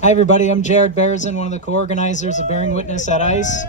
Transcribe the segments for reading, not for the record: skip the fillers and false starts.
Hi everybody, I'm Berezin, one of the co-organizers of Bearing Witness at ICE.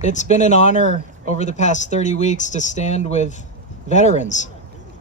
It's been an honor over the past 30 weeks to stand with veterans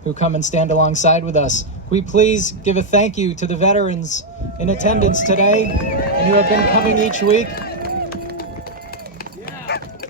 who come and stand alongside with us. We please give a thank you to the veterans in attendance today and who have been coming each week.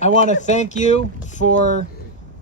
I want to thank you for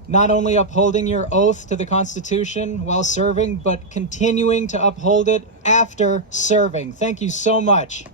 not only upholding your oath to the Constitution while serving, but continuing to uphold it after serving. Thank you so much.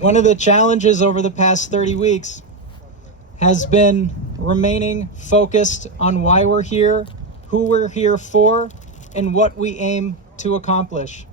One of the challenges over the past 30 weeks has been remaining focused on why we're here, who we're here for, and what we aim to accomplish.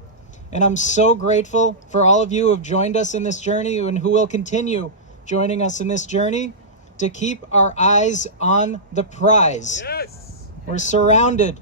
And I'm so grateful for all of you who have joined us in this journey and who will continue joining us in this journey to keep our eyes on the prize. Yes. We're surrounded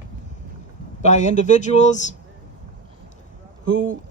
by individuals who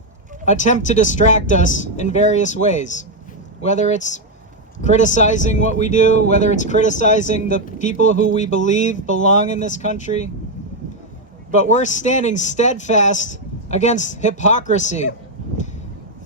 attempt to distract us in various ways, whether it's criticizing what we do, whether it's criticizing the people who we believe belong in this country. But we're standing steadfast against hypocrisy.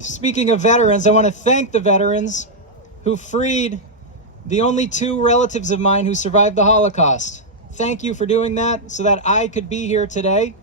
Speaking of veterans, I want to thank the veterans who freed the only two relatives of mine who survived the Holocaust. Thank you for doing that so that I could be here today.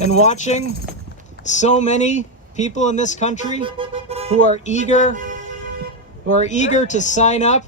And watching so many people in this country who are eager to sign up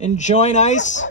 and join ICE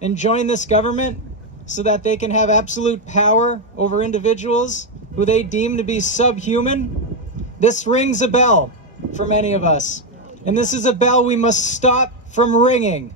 and join this government so that they can have absolute power over individuals who they deem to be subhuman. This rings a bell for many of us. And this is a bell we must stop from ringing.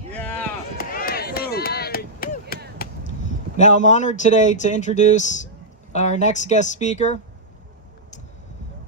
Yeah. Now I'm honored today to introduce our next guest speaker.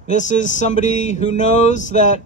This is somebody who knows that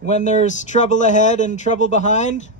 when there's trouble ahead and trouble behind,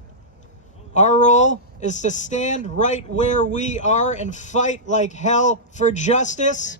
our role is to stand right where we are and fight like hell for justice.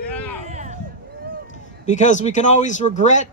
Yeah. Because we can always regret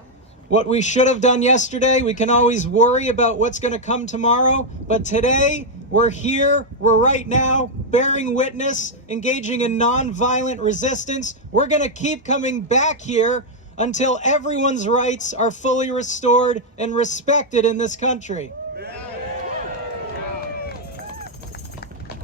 what we should have done yesterday. We can always worry about what's going to come tomorrow. But today, we're here, we're right now, bearing witness, engaging in nonviolent resistance. We're going to keep coming back here until everyone's rights are fully restored and respected in this country.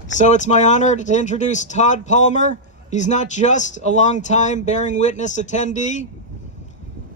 So it's my honor to introduce Todd Palmer. He's not just a longtime Bearing Witness attendee.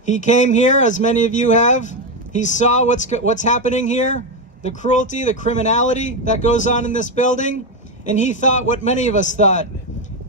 He came here, as many of you have. He saw what's happening here, the cruelty, the criminality that goes on in this building, and he thought what many of us thought.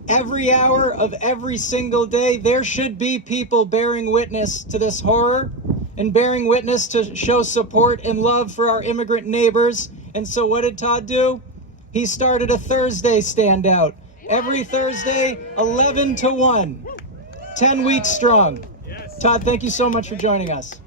Every hour of every single day, there should be people bearing witness to this horror and bearing witness to show support and love for our immigrant neighbors. And so what did Todd do? He started a Thursday standout. Every Thursday, 11 to 1, 10 weeks strong. Todd, thank you so much for joining us.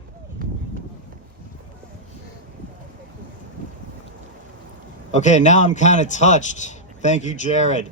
Okay, now I'm kind of touched. Thank you, Jared.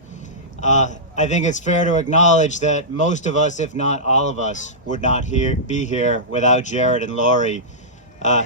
I think it's fair to acknowledge that most of us, if not all of us, would not be here without Jared and Lori.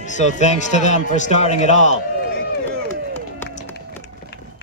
So thanks to them for starting it all.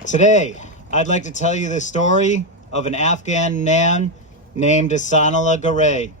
Today, I'd like to tell you the story of an Afghan man named Asanullah Garay.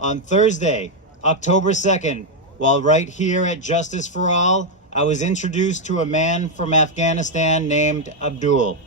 On Thursday, October 2nd, while right here at Justice for All, I was introduced to a man from Afghanistan named Abdul.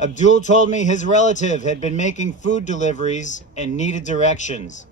Abdul told me his relative had been making food deliveries and needed directions.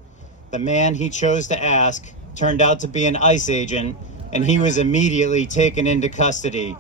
The man he chose to ask turned out to be an ICE agent, and he was immediately taken into custody.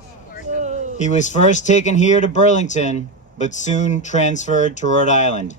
He was first taken here to Burlington, but soon transferred to Rhode Island.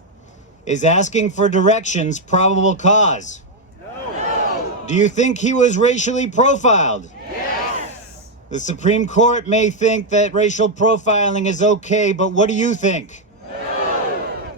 Is asking for directions probable cause? No. Do you think he was racially profiled? Yes. The Supreme Court may think that racial profiling is okay, but what do you think? No.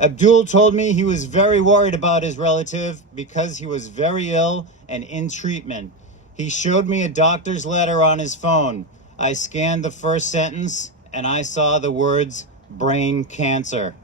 Abdul told me he was very worried about his relative because he was very ill and in treatment. He showed me a doctor's letter on his phone. I scanned the first sentence and I saw the words brain cancer.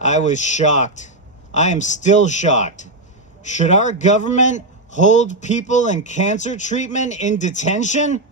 I was shocked. I am still shocked. Should our government hold people in cancer treatment in detention?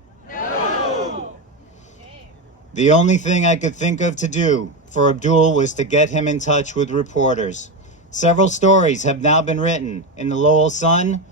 The only thing I could think of to do for Abdul was to get him in touch with reporters. Several stories have now been written in the Lowell Sun,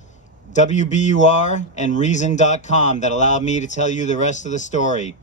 WBUR, and Reason.com that allowed me to tell you the rest of the story.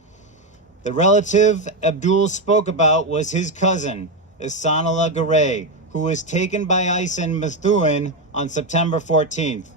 The relative Abdul spoke about was his cousin, Ihsanullah Garay, who was taken by ICE in Methuen on September 14th.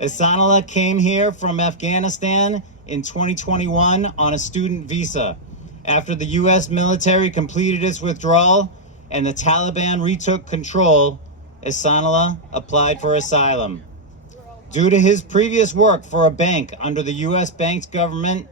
Ihsanullah came here from Afghanistan in 2021 on a student visa. After the U.S. military completed its withdrawal and the Taliban retook control, Ihsanullah applied for asylum. Due to his previous work for a bank under the U.S. bank's government,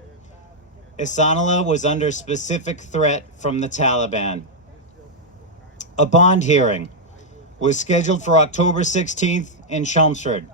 Ihsanullah was under specific threat from the Taliban. A bond hearing was scheduled for October 16th in Chelmsford.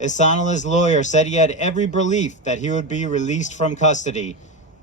Ihsanullah's lawyer said he had every belief that he would be released from custody.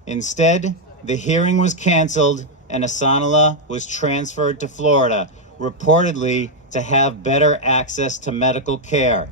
Instead, the hearing was canceled and Ihsanullah was transferred to Florida, reportedly to have better access to medical care.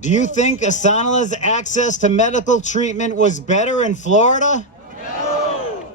Do you think Ihsanullah's access to medical treatment was better in Florida?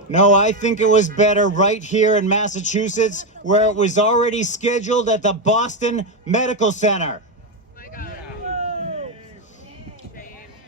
No, I think it was better right here in Massachusetts, where it was already scheduled at the Boston Medical Center.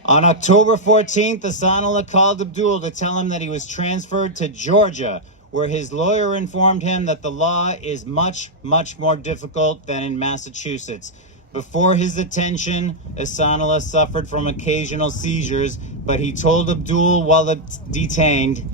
On October 14th, Ihsanullah called Abdul to tell him that he was transferred to Georgia, where his lawyer informed him that the law is much, much more difficult than in Massachusetts. Before his detention, Ihsanullah suffered from occasional seizures, but he told Abdul while detained,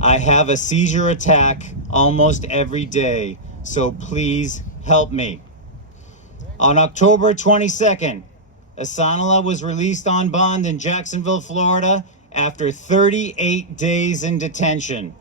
"I have a seizure attack almost every day, so please help me." On October 22nd, Ihsanullah was released on bond in Jacksonville, Florida, after 38 days in detention.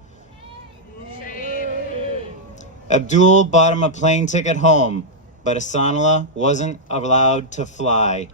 Abdul bought him a plane ticket home, but Ihsanullah wasn't allowed to fly.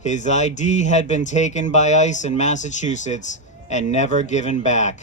His ID had been taken by ICE in Massachusetts and never given back.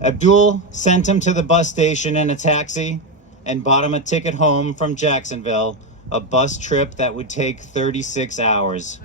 Abdul sent him to the bus station in a taxi and bought him a ticket home from Jacksonville, a bus trip that would take 36 hours.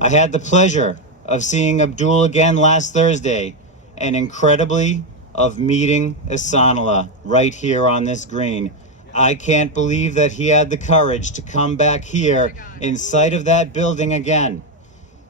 I had the pleasure of seeing Abdul again last Thursday, and incredibly, of meeting Ihsanullah right here on this green. I can't believe that he had the courage to come back here in sight of that building again.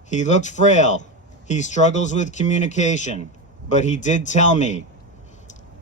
He looked frail. He struggles with communication, but he did tell me.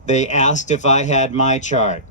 They asked if I had my chart.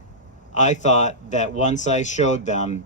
I thought that once I showed them,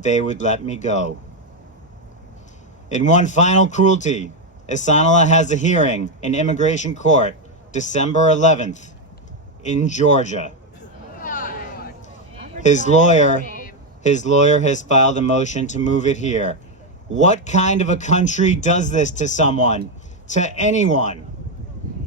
they would let me go. In one final cruelty, Ihsanullah has a hearing in immigration court December 11th in Georgia. His lawyer has filed a motion to move it here. What kind of a country does this to someone, to anyone?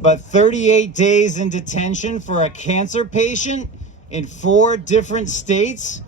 But 38 days in detention for a cancer patient in 4 different states?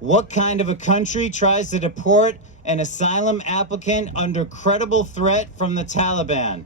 What kind of a country tries to deport an asylum applicant under credible threat from the Taliban?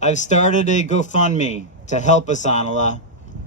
I've started a GoFundMe to help Ihsanullah,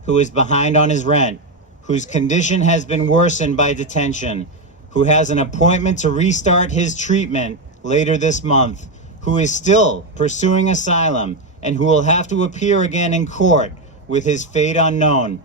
who is behind on his rent, whose condition has been worsened by detention, who has an appointment to restart his treatment later this month, who is still pursuing asylum, and who will have to appear again in court with his fate unknown.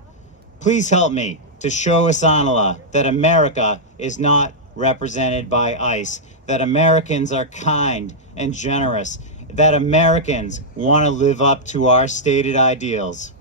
Please help me to show Ihsanullah that America is not represented by ICE, that Americans are kind and generous, that Americans want to live up to our stated ideals.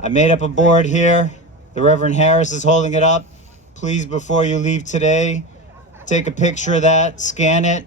I made up a board here. The Reverend Harris is holding it up. Please, before you leave today, take a picture of that, scan it.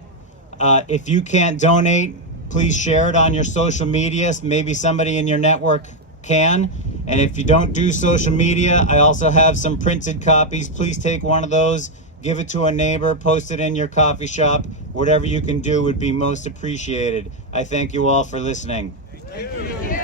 If you can't donate, please share it on your social media. Maybe somebody in your network can. And if you don't do social media, I also have some printed copies. Please take one of those, give it to a neighbor, post it in your coffee shop. Whatever you can do would be most appreciated. I thank you all for listening. Thank you.